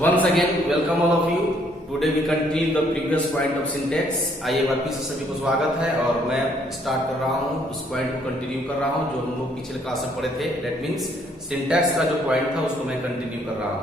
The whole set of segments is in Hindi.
Once again, welcome all of you. Today we continue the previous point of syntax. आइए वापस से सभी को स्वागत है और मैं स्टार्ट कर रहा हूँ उस पॉइंट को कंटिन्यू कर रहा हूँ जो हम लोग पिछले क्लास में पढ़े थे. That means सिंटैक्स का जो पॉइंट था उसको मैं कंटिन्यू कर रहा हूँ.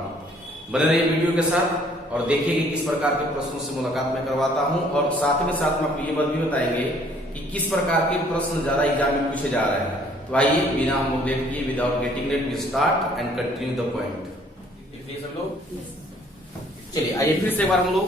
बने रहिए वीडियो के साथ और देखिए कि किस प्रकार के प्रश्नों से मुलाकात में करवाता हूँ और साथ में आपको ये बात भी बताएंगे कि किस प्रकार के प्रश्न ज्यादा एग्जाम में पूछे जा रहे हैं. तो आइए बिना हम लेट किए without getting late we start and continue the point. सब लोग चलिए आइए फिर से एक बार हम लोग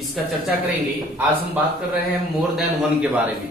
इसका चर्चा करेंगे. आज हम बात कर रहे हैं मोर देन वन के बारे में.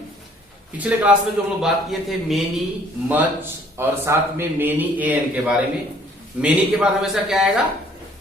पिछले क्लास में जो हम लोग बात किए थे मेनी, मच और साथ में मेनी एन के बारे में. मेनी के बाद हमेशा क्या आएगा?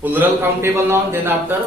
Plural countable noun, then after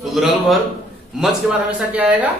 plural verb. Much के बाद हमेशा क्या आएगा?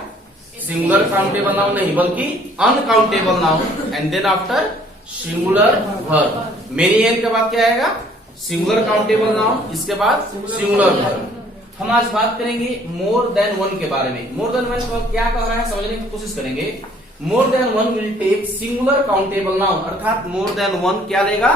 सिंगुलर काउंटेबल नाउन नहीं बल्कि uncountable noun and then after singular verb. Many an के बाद क्या आएगा? सिंगुलर काउंटेबल नाउन, इसके बाद सिंगुलर वर्ब. हम आज बात करेंगे मोर देन वन के बारे में. मोर देन वन क्या कह रहा है समझने की कोशिश करेंगे. More than one will take singular countable noun, अर्थात मोर देन वन क्या लेगा?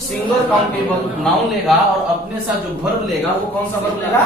सिंगुलर काउंटेबल नाउन लेगा और अपने साथ जो वर्ब लेगा वो कौन सा वर्ब लेगा?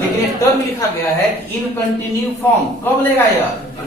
लेकिन एक टर्म लिखा गया है इन कंटिन्यू फॉर्म. कब लेगा यह?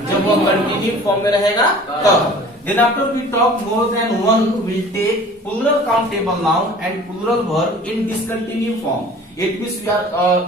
जब वो कंटिन्यू फॉर्म में रहेगा तब. Then after we talk more than one will take plural countable noun and plural verb in discontinued form. It means we are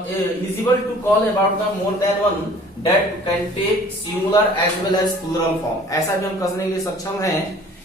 eligible to call about the more than one that can take singular as well as plural form. ऐसा भी हम कहने के सक्षम हैं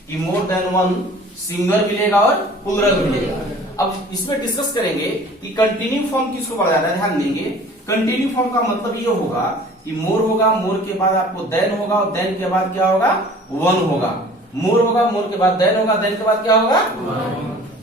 कि more than one सिंगुलर मिलेगा और प्लुरल मिलेगा. अब इसमें डिस्कस करेंगे कि कंटिन्यू फॉर्म किसको पढ़ा जाता है. ध्यान देंगे कंटिन्यू फॉर्म का मतलब ये होगा कि मोर होगा, मोर के बाद आपको देन होगा और देन के बाद क्या होगा? वन होगा. मोर होगा, मोर के बाद देन होगा, देन के बाद क्या होगा?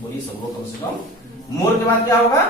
बोलिए सब लोग कम से कम. मोर के बाद क्या होगा?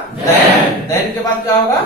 देन के बाद क्या होगा?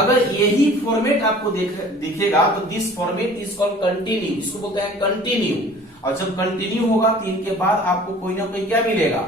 अगर यही फॉर्मेट आपको दिखेगा तो this format is called continue. इसको बोलते हैं कंटिन्यू. और जब कंटिन्यू होगा तो इनके बाद आपको कोई ना कोई क्या मिलेगा?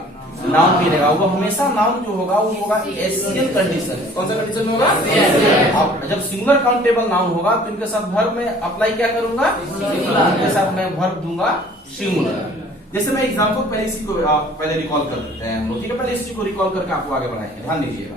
नाउन मिलेगा. वो हमेशा नाउन जो होगा वो होगा एसियल कंडीशन. कौन सा कंडीशन में होगा? अब जब सिंगुलर काउंटेबल नाउन होगा तो इनके साथ वर्ब में अप्लाई क्या करूंगा? इनके साथ मैं वर्ब दूंगा सिंगुलर. जैसे मैं एग्जाम्पल पहले इसी को पहले रिकॉल कर लेते हैं हम लोग. ठीक है, पहले इसी को रिकॉल करके आपको आगे बढ़ाएंगे. ध्यान दीजिएगा.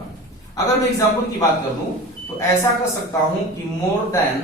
अगर मैं एग्जाम्पल की बात कर दूं तो ऐसा कर सकता हूं कि मोर than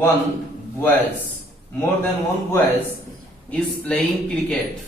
one boys is playing cricket.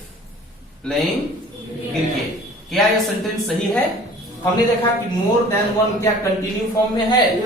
Playing cricket. क्या यह सेंटेंस सही है? हमने देखा कि मोर देन वन क्या कंटिन्यू फॉर्म में है?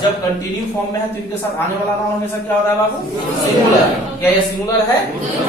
जब कंटिन्यू फॉर्म में है तो इनके साथ आने वाला नाउन हमेशा क्या हो रहा है बाबू? सिंगुलर. क्या यह सिंगुलर है?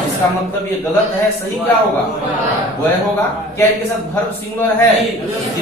इसका मतलब ये गलत है. सही क्या होगा? वह होगा. क्या इनके साथ वर्ब सिंगुलर है? ये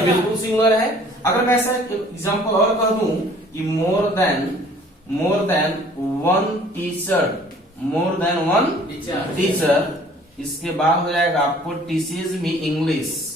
बिल्कुल सिंगुलर है. अगर मैं ऐसा एग्जांपल और कह दूं कि मोर देन वन टीचर, इसके बाद हो जाएगा आपको टीचेज मी इंग्लिश.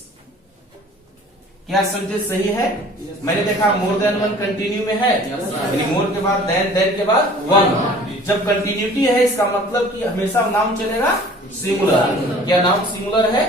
क्या सेंटेंस सही है? मैंने देखा मोर देन वन कंटिन्यू में है, यानी मोर के बाद देन के बाद वन. जब कंटिन्यूटी है इसका मतलब कि हमेशा नाउन चलेगा सिंगुलर. क्या नाउन सिंगुलर है?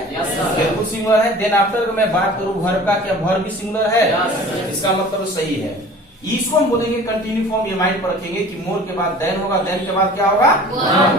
बिल्कुल सिंगुलर है. देन आफ्टर मैं बात करूं वर्ब का, क्या वर्ब भी सिंगुलर है? इसका मतलब सही है. इसको हम बोलेंगे कंटिन्यू फॉर्म. ये माइंड पर रखेंगे कि मोर के बाद देन होगा, देन के बाद क्या होगा?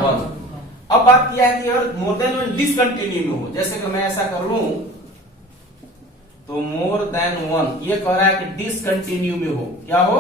वन. अब बात किया है कि अगर मोर देन वन डिसकंटिन्यू में हो, जैसे कि मैं ऐसा कर लूं तो मोर देन वन ये कह रहा है कि डिसकंटिन्यू में हो. क्या हो?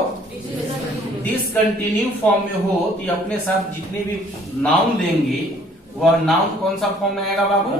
डिसकंटिन्यू फॉर्म में हो तो ये अपने साथ जितने भी नाउन देंगे वह नाउन कौन सा फॉर्म में आएगा बाबू?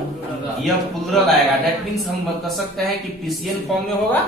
यह प्लुरल आएगा. दैट मीन्स हम कह सकते हैं कि पीसीएन फॉर्म में होगा,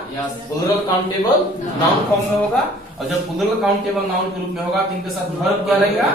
प्लुरल काउंटेबल नाउन फॉर्म में होगा. और जब प्लुरल काउंटेबल नाउन के रूप में होगा तो इनके साथ वर्ब क्या रहेगा?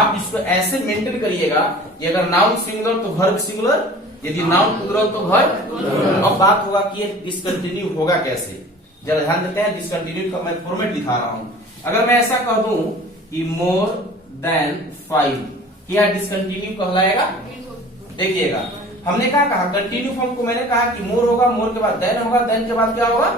आप इसको ऐसे मेंटेन करिएगा कि अगर नाउन सिंगुलर तो वर्ब सिंगुलर, यदि नाउन प्लुरल तो वर्ब. अब बात होगा कि ये डिसकंटिन्यू होगा कैसे. जरा ध्यान देते हैं. डिसकंटिन्यू का मैं फॉर्मेट दिखा रहा हूं. अगर मैं ऐसा कह दूं कि मोर देन 5, क्या डिसकंटिन्यू कहलाएगा? देखिएगा हमने क्या कहा? कंटिन्यू फॉर्म को मैंने कहा कि मोर होगा, मोर के बाद देन होगा, देन के बाद क्या होगा?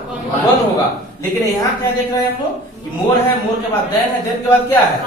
वन होगा. लेकिन यहाँ क्या देख रहे हैं हम लोग कि मोर है, मोर के बाद देन है, देन के बाद क्या है?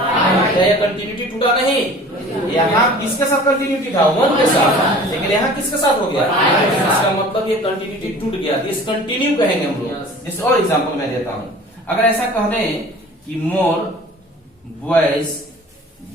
क्या यह कंटिन्यूटी टूटा नहीं? यहाँ किसके साथ कंटिन्यूटी था? वन के साथ. लेकिन यहाँ किसके साथ हो गया? इसका मतलब ये कंटिन्यूटी टूट गया. डिसकंटिन्यू कहेंगे हम लोग. जैसे और एग्जाम्पल मैं देता हूँ. अगर ऐसा कह दें कि मोर बॉयज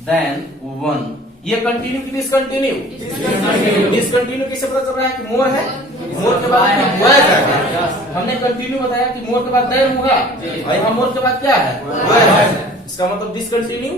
देन वन, ये कंटिन्यू की डिसकंटिन्यू? डिसकंटिन्यू कैसे पता चल रहा है कि मोर है, मोर के बाद बॉयज है. हमने कंटिन्यू बताया कि मोर के बाद देन होगा, और यहाँ मोर के बाद क्या है, इसका मतलब डिसकंटिन्यू।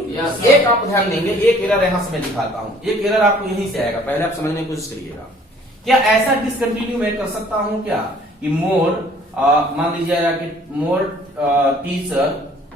एक आप ध्यान देंगे, एक एरर यहाँ से मैं दिखाता हूँ, एक एरर आपको यहीं से आएगा, पहले आप समझने की कोशिश करिएगा। क्या ऐसा डिसकंटिन्यू मैं कर सकता हूँ क्या कि मोर, मान लीजिए कि मोर टीचर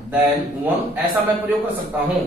देन वन, ऐसा मैं प्रयोग कर सकता हूँ?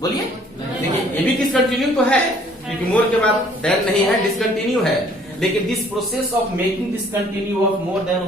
बोलिए। देखिए ये भी डिसकंटिन्यू तो है, क्योंकि मोर के बाद देन नहीं है, डिसकंटिन्यू है। लेकिन this process of making discontinue of more than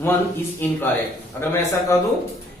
one is incorrect. अगर मैं ऐसा कह दूं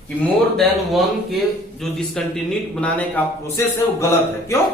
कि मोर देन वन के जो डिसकंटिन्यू बनाने का प्रोसेस है वो गलत है। क्यों?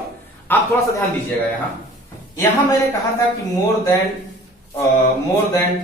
आप थोड़ा सा ध्यान दीजिएगा। यहां मैंने कहा था कि मोर देन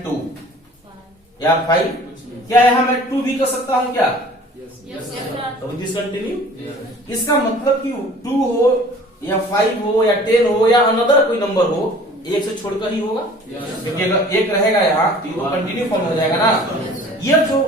2 या 5, क्या यहां मैं 2 भी कर सकता हूं क्या? तो डिसकंटिन्यू। इसका मतलब कि 2 हो या 5 हो या 10 हो या अनदर कोई नंबर हो, एक से छोड़कर ही होगा, क्योंकि अगर एक रहेगा यहाँ तो कंटिन्यू फॉर्म हो जाएगा ना। ये जो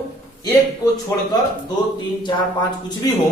एक को छोड़कर 2, 3, 4, 5 कुछ भी हो,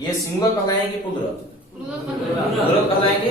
ये सिंगल कहलाएंगे, प्लुरल कहलाएंगे।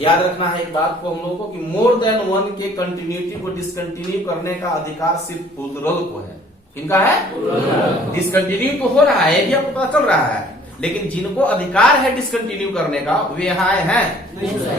याद रखना है एक बात को हम लोगों को कि मोर देन वन के कंटिन्यूटी को डिसकंटिन्यू करने का अधिकार सिर्फ प्लुरल को है। किनका है? डिसकंटिन्यू तो हो रहा है, ये आपको पता चल रहा है, लेकिन जिनको अधिकार है डिसकंटिन्यू करने का वे यहाँ आए हैं।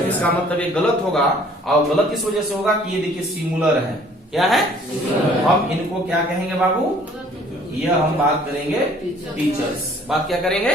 इसका मतलब ये गलत होगा, और गलत इस वजह से होगा कि ये देखिए सिंगुलर है। क्या है? हम इनको क्या कहेंगे बाबू? ये हम बात करेंगे टीचर्स। बात क्या करेंगे?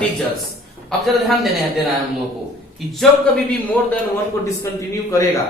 टीचर्स। अब जरा ध्यान देना है हम लोगों को कि जब कभी भी मोर देन वन को डिसकंटिन्यू करेगा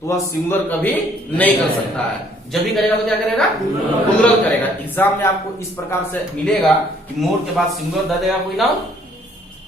तो वह सिंगुलर कभी नहीं कर सकता है। जब भी करेगा तो क्या करेगा? प्लुरल करेगा। एग्जाम में आपको इस प्रकार से मिलेगा कि मोर के बाद सिंगुलर दे देगा कोई नाउन,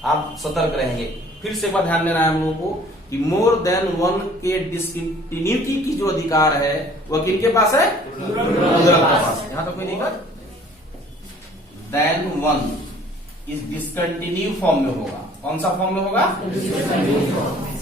आप सतर्क रहेंगे। फिर से एक बार ध्यान देना है हम लोगों को कि मोर देन वन के डिसकंटिन्यूटी की जो अधिकार है वह किनके पास है? प्लुरल के पास। यहां तो कोई दिक्कत? देन वन इस डिसकंटिन्यू फॉर्म में होगा। कौन सा फॉर्म में होगा?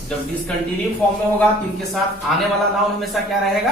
जब डिसकंटिन्यू फॉर्म में होगा तो इनके साथ आने वाला नाउन हमेशा क्या रहेगा?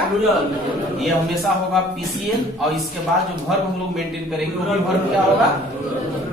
ये हमेशा होगा पीसीएल, और इसके बाद जो वर्ब हम लोग मेंटेन करेंगे वो भी वर्ब क्या होगा?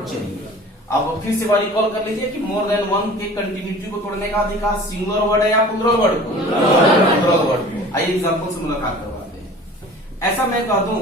चलिए अब फिर से रिकॉल कर लीजिए कि मोर देन वन के कंटिन्यूटी को तोड़ने का अधिकार सिंगुलर वर्ड है या प्लुरल वर्ड को? प्लुरल वर्ड को। आइए एग्जांपल से मुलाकात करवाते हैं। ऐसा मैं कह दूं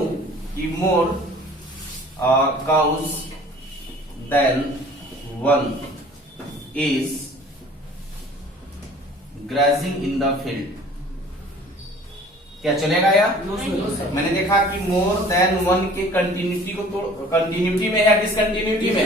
कि more cows than one is grazing in the field, क्या चलेगा यार? मैंने देखा कि मोर देन वन के कंटिन्यूटी को कंटिन्यूटी में या डिसकंटिन्यूटी में?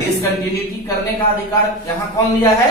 डिसकंटिन्यूटी करने का अधिकार यहाँ कौन लिया है?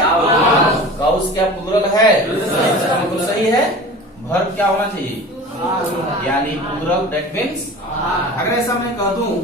काउस। क्या प्लुरल है? बिल्कुल सही है। वर्ब क्या होना चाहिए? यानी प्लुरल, दैट मीन्स। अगर ऐसा मैं कह दूं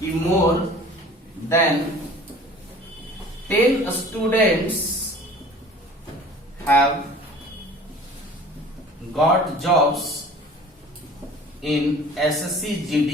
कि more than 10 students have got jobs in SSC GD,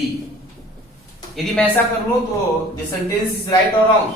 यदि मैं ऐसा कर लूं तो दिस सेंटेंस इज राइट और रॉन्ग?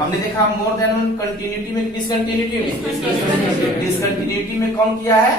हमने देखा मोर देन कंटिन्यूटी में, डिसकंटिन्यूटी में? डिसकंटिन्यूटी में कौन किया है?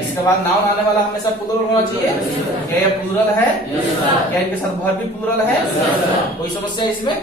इसके बाद नाउन आने वाला हमेशा प्लुरल होना चाहिए। क्या ये प्लुरल है? क्या इनके साथ वर्ब भी प्लुरल है? कोई समस्या इसमें?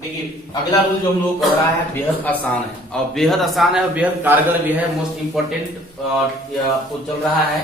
देखिए अगला रूल जो हम लोग पढ़ रहा है बेहद आसान है, और बेहद आसान है और बेहद कारगर भी है, मोस्ट इम्पोर्टेंट तो चल रहा है।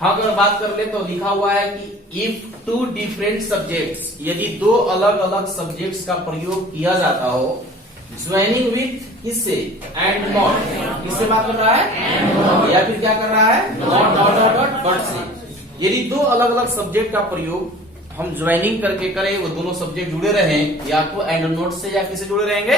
हम अगर बात कर ले तो लिखा हुआ है कि इफ 2 डिफरेंट सब्जेक्ट्स, यदि 2 अलग अलग सब्जेक्ट्स का प्रयोग किया जाता हो ज्वाइनिंग विथ किससे? And not. किससे बात कर रहा है? या फिर क्या कर रहा है? नॉट डॉट डॉट बट से। यदि 2 अलग अलग सब्जेक्ट का प्रयोग हम ज्वाइनिंग करके करें, वो दोनों सब्जेक्ट जुड़े रहे या तो एंड नोट से या किससे जुड़े रहेंगे?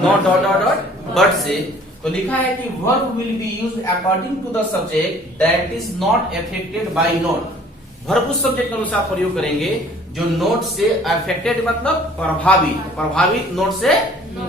Not dot dot dot but से। तो लिखा है कि verb will be used according to the subject that is not affected by not. Verb उस सब्जेक्ट के अनुसार प्रयोग करेंगे जो नोट से अफेक्टेड मतलब प्रभावित नोट से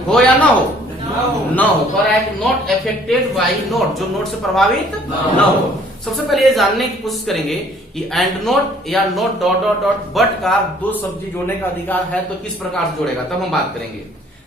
हो या ना हो? न हो। Correct, not affected by note, जो नोट से प्रभावित न हो। सबसे पहले ये जानने की कोशिश करेंगे कि एंड नोट या note dot dot dot but का 2 सब्जेक्ट जोड़ने का अधिकार है तो किस प्रकार से जोड़ेगा, तब हम बात करेंगे।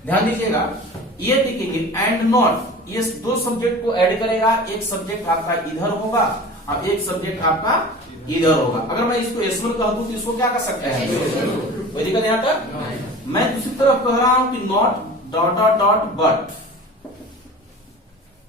ध्यान दीजिएगा, ये देखिए एंड नॉट ये 2 सब्जेक्ट को ऐड करेगा। एक सब्जेक्ट आपका इधर होगा और एक सब्जेक्ट आपका इधर होगा। अगर मैं इसको S1 कह दूं तो इसको क्या कर सकते हैं? कोई दिक्कत यहाँ तक? मैं दूसरी तरफ कह रहा हूं कि not dot dot dot but,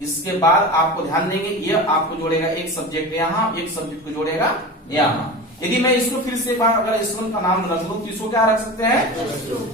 इसके बाद आपको ध्यान देंगे, ये आपको जोड़ेगा एक सब्जेक्ट यहाँ, एक सब्जेक्ट को जोड़ेगा यहाँ। यदि मैं इसको फिर से बार अगर S1 का नाम रख लूं तो इसको क्या रख सकते हैं,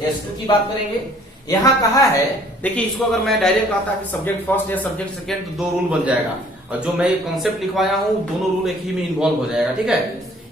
S2 की बात करेंगे। यहाँ कहा है, देखिए इसको अगर मैं डायरेक्ट कहता कि सब्जेक्ट फर्स्ट या सब्जेक्ट सेकेंड तो दो रूल बन जाएगा, और जो मैं कॉन्सेप्ट लिखवाया हूं दोनों रूल एक ही में इन्वॉल्व हो जाएगा। ठीक है,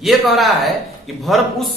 ये कह रहा है कि वर्ब उस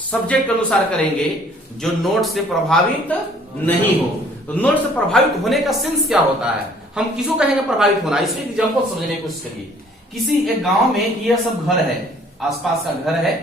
सब्जेक्ट के अनुसार करेंगे जो नोट से प्रभावित नहीं हो। तो नोट से प्रभावित होने का सेंस क्या होता है, हम किसको कहेंगे प्रभावित होना, इसमें एग्जाम्पल समझने की कोशिश करिए। किसी एक गांव में ये सब घर है, आसपास का घर है,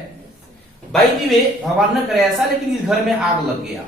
बाई दी वे भगवान न करे ऐसा, लेकिन इस घर में आग लग गया।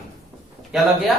क्या लग गया,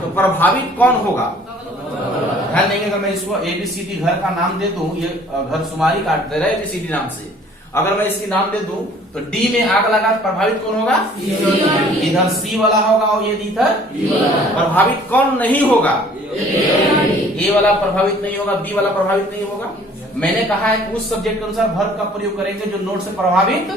तो प्रभावित कौन होगा, ध्यान देंगे। अगर मैं इसको ABCD घर का नाम दे दूं, ये घर सुमारी काटते रहे ABCD नाम से, अगर मैं इसकी नाम दे दूं तो D में आग लगा तो प्रभावित कौन होगा, इधर C वाला होगा और ये इधर प्रभावित कौन नहीं होगा, A वाला प्रभावित नहीं होगा, B वाला प्रभावित नहीं होगा। मैंने कहा है कि उस सब्जेक्ट के अनुसार वर्ब का प्रयोग करेंगे जो नोट से प्रभावित,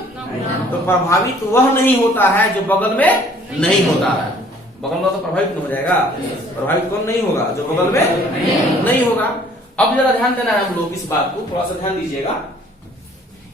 तो प्रभावित वह नहीं होता है जो बगल में नहीं होता है। बगल में तो प्रभावित नहीं हो जाएगा, प्रभावित कौन नहीं होगा, जो बगल में नहीं होगा। अब जरा ध्यान देना है हम लोग इस बात को, थोड़ा सा ध्यान दीजिएगा।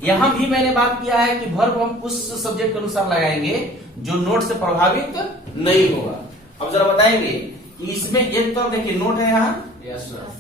यहां भी मैंने बात किया है कि वर्ब हम उस सब्जेक्ट के अनुसार लगाएंगे जो नोट से प्रभावित नहीं होगा। अब जरा बताएंगे कि इसमें एक तो देखिए नोट है यहाँ,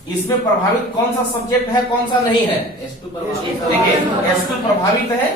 इसमें प्रभावित कौन सा सब्जेक्ट है कौन सा नहीं है, देखिए S2 प्रभावित है,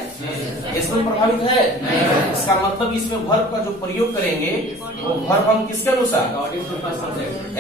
S2 प्रभावित है। इसका मतलब इसमें वर्ब का जो प्रयोग करेंगे वो वर्ब हम किसके अनुसार,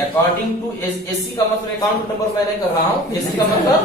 अकॉर्डिंग टू। SC का मतलब अकाउंट नंबर मैं नहीं कर रहा हूँ, SC का मतलब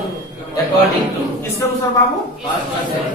अकॉर्डिंग टू किसके अनुसार बाबू,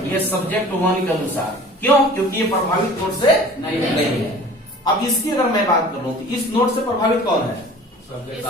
ये सब्जेक्ट 1 के अनुसार। क्यों, क्योंकि ये प्रभावित नोट से नहीं है। अब इसकी अगर मैं बात करूं तो इस नोट से प्रभावित कौन है, सब्जेक्ट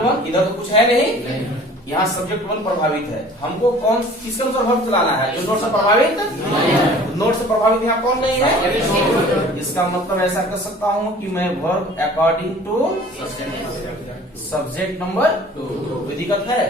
1। इधर तो कुछ है नहीं, यहाँ सब्जेक्ट 1 प्रभावित है। हमको कौन किसके अनुसार वर्ब चलाना है, जो नोट से प्रभावित, नोट से प्रभावित यहाँ कौन नहीं है। इसका मतलब ऐसा कर सकता हूँ कि मैं verb according to subject number 2। कोई दिक्कत है,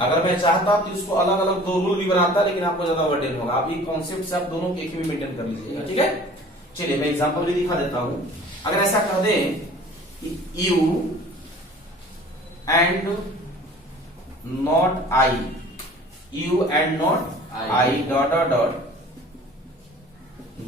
अगर मैं चाहता तो इसको अलग अलग दो रूल भी बनाता, लेकिन आपको ज्यादा वर्डन होगा। आप ये कॉन्सेप्ट से आप दोनों के एक ही मेंटेन कर लीजिएगा। ठीक है, चलिए मैं एग्जांपल भी दिखा देता हूं। अगर ऐसा कर दें you and not I, you and not I dot dot dot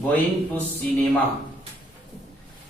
going to cinema.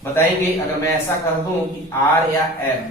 बताइए अगर मैं ऐसा कर दूं कि R या M,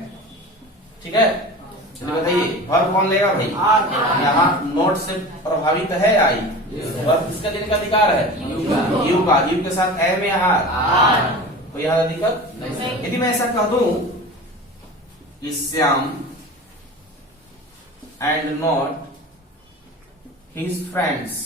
ठीक है, तो बताइए वर्ब कौन लेगा भाई, यहाँ नोट से प्रभावित है आई, वर्ब किसका लेने का अधिकार है, यू का। यू के साथ M या R, तो यहाँ दिक्कत। यदि मैं ऐसा कह दूं कि Shyam and not his friends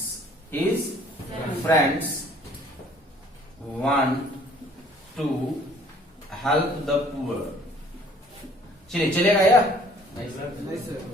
want to help the poor. चलिए चलेगा यार,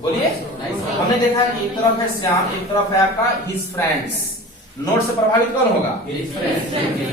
बोलिए। हमने देखा कि एक तरफ है श्याम, एक तरफ है आपका हिज फ्रेंड्स। नोट से प्रभावित कौन होगा,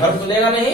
वर्ब तो लेगा नहीं,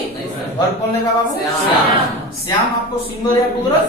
वर्ब कौन लेगा बाबू, श्याम। श्याम आपको सिंगल या प्लूरल,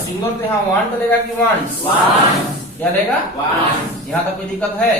सिंगल तो यहाँ वांट लेगा कि वांट्स, क्या लेगा, यहाँ तक कोई दिक्कत है।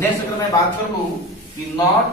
नेक्स्ट अगर मैं बात कर लूं कि not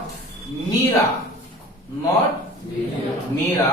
Meera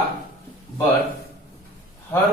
but her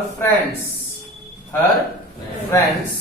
friends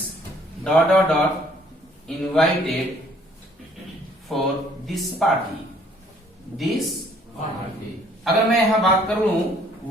dot dot dot invited for this party. अगर मैं यहाँ बात कर लूं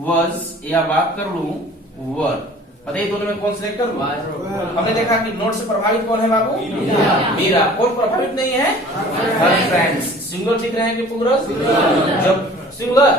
वॉज या बात कर लूं वर, बताइए दोनों में कौन सिलेक्ट कर लूं। हमने देखा कि नोट से प्रभावित कौन है बाबू, मीरा। कौन प्रभावित नहीं है, हर फ्रेंड्स। सिंगल ठीक रहेंगे प्लूरल, जब सिंगुलर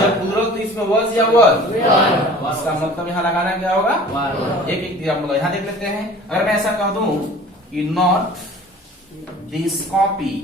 जब प्लूरल तो इसमें वॉज या वर, इसका मतलब यहाँ लगाना क्या होगा, एक एग्जाम्पल यहाँ देख लेते हैं। अगर मैं ऐसा कह दूं कि not this copy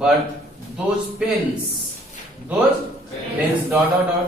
but those pens dot dot dot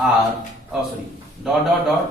are dot dot dot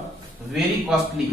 very costly.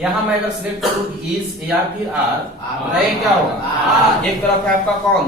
यहाँ मैं अगर सिलेक्ट करूं इज या फिर आर, बताइए क्या होगा, एक तरफ है आपका कौन,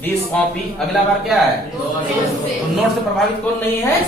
दिस कॉपी, अगला बार क्या है, तो नोट से प्रभावित कौन नहीं है,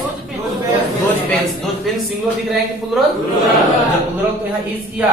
दोज पेन्स सिंगुलर दिख रहे हैं कि प्लूरल, जब प्लूरल तो यहाँ इज किया।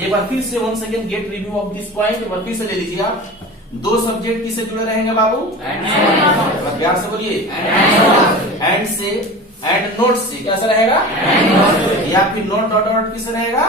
एक बार फिर से 1 second get review of this point, एक बार फिर से ले लीजिए आप। दो सब्जेक्ट किससे जुड़े रहेंगे बाबू? प्यार से बोलिए। एंड से, एंड नोट से, कैसा रहेगा? या फिर नोट डॉट डॉट किससे रहेगा?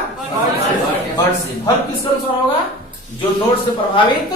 बट से। वर्ब किसका अनुसार होगा? जो नोट से प्रभावित,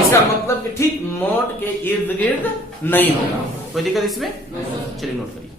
इसका मतलब कि ठीक नोट के इर्द गिर्द नहीं होगा। कोई दिक्कत इसमें? चलिए नोट करिए।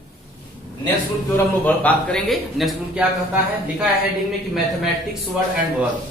नेक्स्ट रूल की ओर हम लोग बात करेंगे। नेक्स्ट रूल क्या कहता है? लिखा है हेडिंग में कि मैथमेटिक्स वर्ड एंड वर्ब।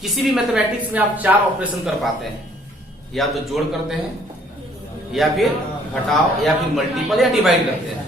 किसी भी मैथमेटिक्स में आप 4 ऑपरेशन कर पाते हैं, या तो जोड़ करते हैं, या फिर घटाओ, या फिर मल्टीपल, या डिवाइड करते हैं।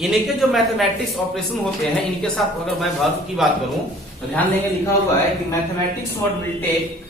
इनके जो मैथमेटिक्स ऑपरेशन होते हैं, इनके साथ अगर मैं वर्ब की बात करूं तो ध्यान देंगे लिखा हुआ है कि mathematics word will take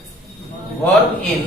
verb in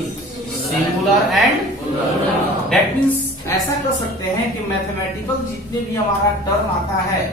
singular and, that means ऐसा कर सकते हैं कि मैथमेटिकल जितने भी हमारा टर्म आता है,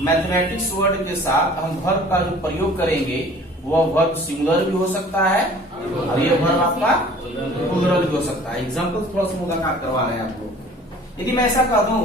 मैथमेटिक्स वर्ड के साथ हम वर्ब का जो प्रयोग करेंगे वो वर्ब सिंगुलर भी हो सकता है और ये वर्ब आपका प्लूरल भी हो सकता है। एग्जाम्पल थोड़ा सा मुलाकात करवा रहे हैं आपको। यदि मैं ऐसा कह दूं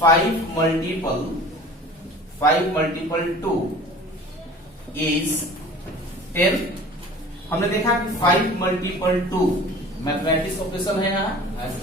5 मल्टीपल 2 इज 10, हमने देखा कि 5 मल्टीपल 2 मैथमेटिक्स ऑपरेशन है यहाँ,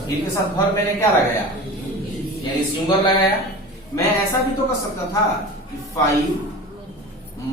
इनके साथ वर्ब मैंने क्या लगाया? यानी सिंगुलर लगाया। मैं ऐसा भी तो कर सकता था कि 5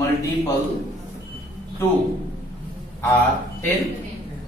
मल्टीपल 2 आर 10,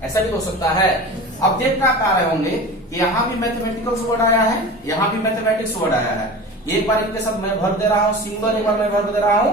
ऐसा भी हो सकता है। अब देख क्या कार्य होंगे कि यहाँ भी मैथमेटिकल वर्ड आया है, यहाँ भी मैथमेटिक्स वर्ड आया है। एक बार इनके साथ मैं वर्ब दे रहा हूँ सिंगुलर, एक बार मैं वर्ब दे रहा हूँ,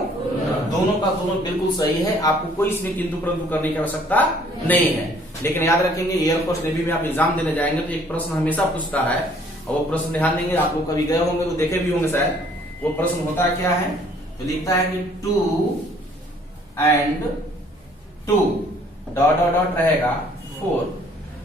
दोनों का दोनों बिल्कुल सही है। आपको कोई इसमें किंतु परंतु करने की आवश्यकता नहीं है। लेकिन याद रखेंगे एयरफोर्स नेवी में आप एग्जाम देने जाएंगे तो एक प्रश्न हमेशा पूछता है, और वो प्रश्न ध्यान देंगे, आप लोग कभी गए होंगे तो देखे भी होंगे शायद। वो प्रश्न होता क्या है? तो लिखता है कि 2 and 2 डॉट डॉट डॉट रहेगा 4।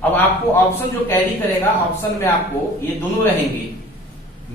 अब आपको ऑप्शन जो कैरी करेगा, ऑप्शन में आपको ये दोनों रहेंगे,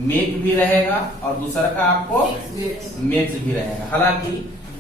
मेक भी रहेगा और दूसरा का आपको मेक्स भी रहेगा। हालांकि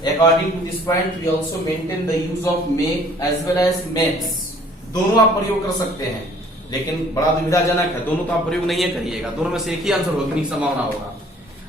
according to this point we also maintain the use of make as well as makes. दोनों आप प्रयोग कर सकते हैं, लेकिन बड़ा दुविधाजनक है, दोनों तो आप प्रयोग नहीं करिएगा, दोनों में से एक ही आंसर होगी, नहीं संभावना होगा।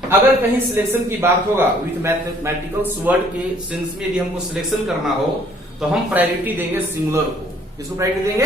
अगर कहीं सिलेक्शन की बात होगा विथ मैथमेटिकल वर्ड के सेंस में, यदि हमको सिलेक्शन करना हो तो हम प्रायोरिटी देंगे सिंगुलर को। किसको प्रायोरिटी देंगे?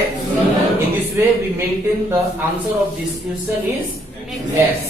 In this way we maintain the answer of this question is yes.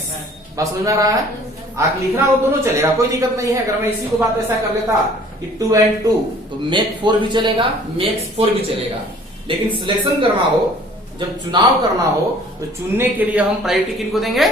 बस समझ में आ रहा है? आप लिखना हो दोनों चलेगा, कोई दिक्कत नहीं है। अगर मैं इसी को बात ऐसा कर लेता कि 2 and 2 तो मेक 4 भी चलेगा, मेक्स 4 भी चलेगा। लेकिन सिलेक्शन करना हो, जब चुनाव करना हो, तो चुनने के लिए हम प्रायोरिटी किनको देंगे?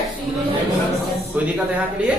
कोई दिक्कत है यहाँ के लिए?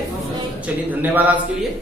चलिए धन्यवाद आज के लिए।